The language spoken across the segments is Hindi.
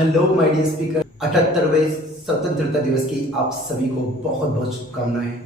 हेलो माय डियर स्पीकर, 78वें स्वतंत्रता दिवस की आप सभी को बहुत बहुत शुभकामनाएं।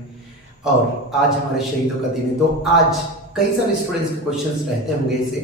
और आज हमारे शहीदों का दिन है, तो आज कई सारे स्टूडेंट्स के क्वेश्चंस रहते होंगे ऐसे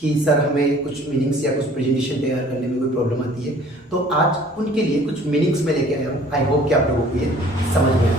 कि सर हमें कुछ मीनिंग्स या कुछ प्रेजेंटेशन तैयार करने में कोई प्रॉब्लम आती है, तो आज उनके लिए कुछ मीनिंग्स में लेके आया हूँ। आई होप कि आप लोगों को ये समझ में आए,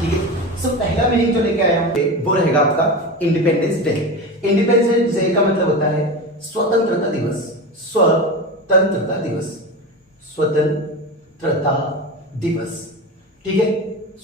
ठीक है। सो पहला मीनिंग जो लेके आया हूँ वो रहेगा आपका इंडिपेंडेंस डे। इंडिपेंडेंस डे का मतलब होता है स्वतंत्रता दिवस। स्वतंत्रता दिवस, स्वतंत्रता दिवस, ठीक है।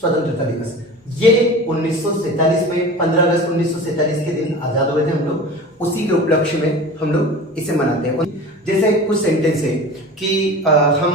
स्वतंत्रता दिवस ये 1947 में 15 अगस्त 1947 के दिन आजाद हुए थे हम लोग। उसी के उपलक्ष्य में हम लोग इसे मनाते हैं। जैसे कुछ सेंटेंस है कि हम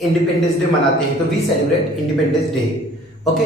इंडिपेंडेंस डे मनाते हैं, तो we celebrate Independence Day, okay,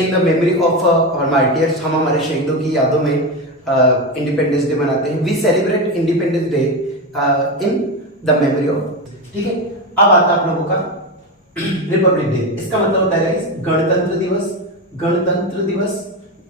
in the memory of our martyrs. हम हमारे शहीदों की यादों में इंडिपेंडेंस डे मनाते हैं। We celebrate Independence Day in the memory of, ठीक है। अब आता है आप लोगों का रिपब्लिक डे। इसका मतलब होता है गणतंत्र दिवस। गणतंत्र दिवस,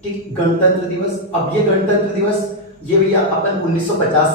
ठीक, गणतंत्र दिवस। अब ये गणतंत्र दिवस ये भैया अपन 1950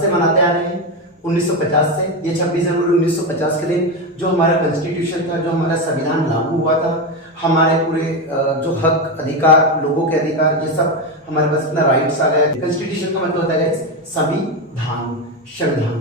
से मनाते आ रहे हैं। 1950 से, ये 26 जनवरी 1950 के दिन जो हमारा कॉन्स्टिट्यूशन था, जो हमारा संविधान लागू हुआ था, हमारे पूरे जो हक अधिकार, लोगों के अधिकार, ये सब हमारे पास इतना राइट्स आ गया। कॉन्स्टिट्यूशन का मतलब होता है संविधान, संविधान,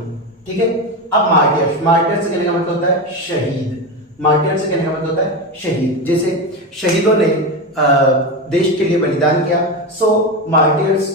ठीक है। अब मार्टियर्स, मार्टियर्स से कहने का मतलब होता है शहीद। मार्टियर्स से कहने का मतलब होता है शहीद। जैसे शहीदों ने देश के लिए बलिदान किया, so martyrs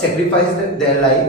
sacrificed their life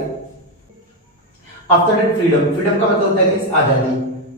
after that freedom. Freedom का मतलब होता है आजादी।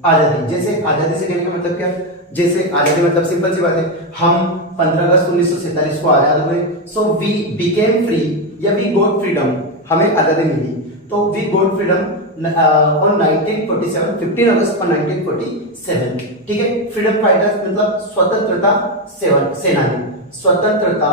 आजादी, जैसे आजादी से कहने का मतलब क्या? जैसे आजादी मतलब सिंपल सी बात है, हम 15 अगस्त 1947 को आजाद हुए, सो वी बिकेम फ्री या वी गॉट फ्रीडम, हमें आजादी मिली। तो वी गॉट फ्रीडम on 1947, 15 अगस्त 1947, ठीक है। फ्रीडम फाइटर्स मतलब स्वतंत्रता सेनानी, स्वतंत्रता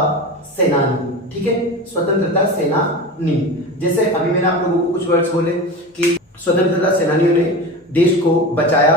सेनानी, ठीक है, स्वतंत्रता सेनानी। जैसे अभी मैंने आप लोगों को कुछ वर्ड्स बोले कि स्वतंत्रता सेनानियों ने देश को बचाया,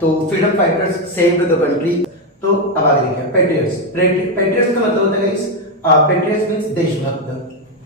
तो freedom fighters saved the country. तो अब आगे देखिए पैट्रियट्स। पैट्रियट्स का मतलब होता है पैट्रियट्स मींस देशभक्त,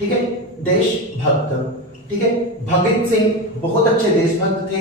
ठीक है, देशभक्त, ठीक है। भगत सिंह बहुत अच्छे देशभक्त थे।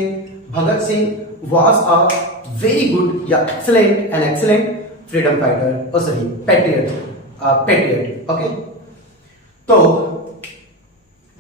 Bhagat Singh was a very good या excellent an excellent freedom fighter, oh sorry patriot, patriot, okay. तो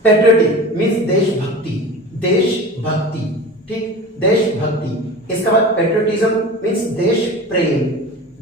पैट्रियटिक मींस देशभक्ति, देशभक्ति, ठीक, देशभक्ति। इसके बाद पैट्रियटिज्म मींस देश प्रेम,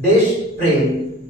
देश प्रेम,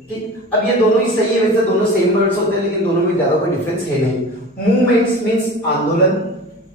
ठीक। अब ये दोनों ही सही है, वैसे दोनों सेम वर्ड्स होते हैं, लेकिन दोनों में ज्यादा कोई डिफरेंस है नहीं। मूवमेंट्स मींस आंदोलन,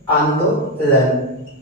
आंदोलन,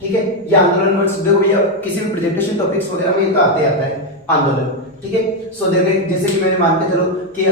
ठीक है। ये आंदोलन वर्ड्स देखो भैया, किसी भी प्रेजेंटेशन टॉपिक्स वगैरह में ये तो आते आता है आंदोलन, ठीक है। सो देखिए, जैसे कि मैंने मान के चलो कि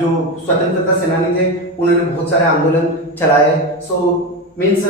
जो स्वतंत्रता सेनानी थे उन्होंने बहुत सारे आंदोलन चलाए, सो means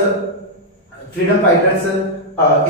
freedom fighters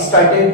started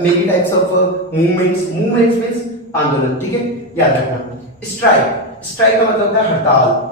many types of movements. Movements means आंदोलन, ठीक है, याद रखना। स्ट्राइक, स्ट्राइक का मतलब होता है हड़ताल,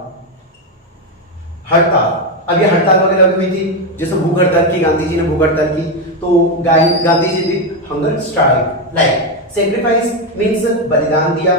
हड़ताल। अब ये हड़ताल वगैरह हुई थी, जैसे भूख हड़ताल की, गांधी जी ने भूख हड़ताल की, तो गांधी जी भी hunger strike. Like sacrifice means बलिदान दिया,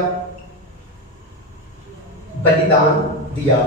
बलिदान दिया,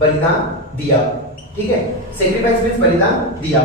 बलिदान दिया, ठीक है। सैक्रिफाइस मींस बलिदान दिया।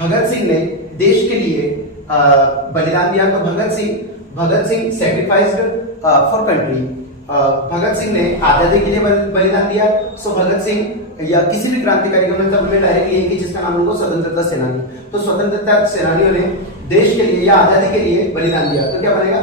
भगत सिंह ने देश के लिए बलिदान दिया, तो Bhagat Singh sacrificed for country. Bhagat Singh ने आजादी के लिए बलिदान दिया, सो भगत सिंह या किसी भी क्रांतिकारी का मतलब में डायरेक्ट ये कि जिसका नाम होगा स्वतंत्रता सेनानी, तो स्वतंत्रता सेनानियों ने देश के लिए या आजादी के लिए बलिदान दिया, तो क्या बनेगा?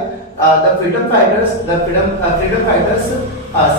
The freedom fighters, freedom fighters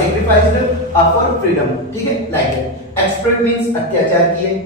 sacrificed for freedom, ठीक है। लाइक एक्सप्लोइट मींस अत्याचार किए,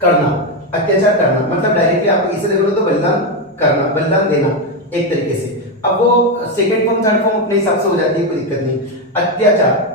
करना, अत्याचार करना, मतलब डायरेक्टली आप इसे देखोगे तो बलिदान करना, बलिदान देना एक तरीके से। अब वो सेकंड फॉर्म थर्ड फॉर्म अपने हिसाब से हो जाती है, कोई दिक्कत नहीं। अत्याचार,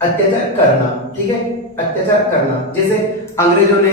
अत्याचार करना, ठीक है, अत्याचार करना। जैसे अंग्रेजों ने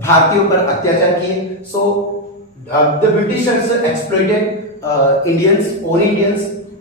भारतीयों पर अत्याचार किए, so the Britishers exploited Indians, own Indians,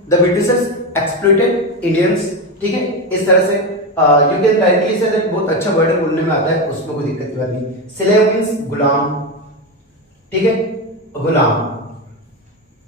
the Britishers exploited Indians, ठीक है। इस तरह से you can directly say that बहुत अच्छा वर्ड बोलने में आता है, उसमें कोई दिक्कत की बात नहीं। स्लेव मींस गुलाम, ठीक है, गुलाम,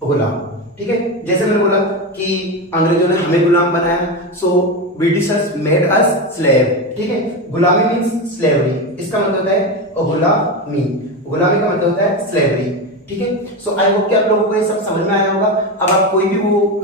गुलाम, ठीक है। जैसे मैंने बोला कि अंग्रेजों ने हमें गुलाम बनाया, सो ब्रिटिशर्स मेड अस स्लेव, ठीक है। गुलामी मींस स्लेवरी, इसका मतलब है गुलामी, गुलामी का मतलब होता है स्लेवरी। ठीक है, सो आई होप कि आप लोगों को ये सब समझ में आया होगा। अब आप कोई भी वो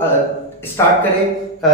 स्टार्ट करें,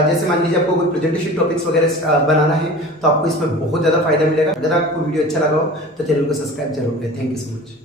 जैसे मान लीजिए आपको कोई प्रेजेंटेशन टॉपिक्स वगैरह बनाना है तो आपको इसमें बहुत ज्यादा फायदा मिलेगा। अगर आपको वीडियो अच्छा लगा हो तो चैनल को सब्सक्राइब जरूर करें। Thank you so much.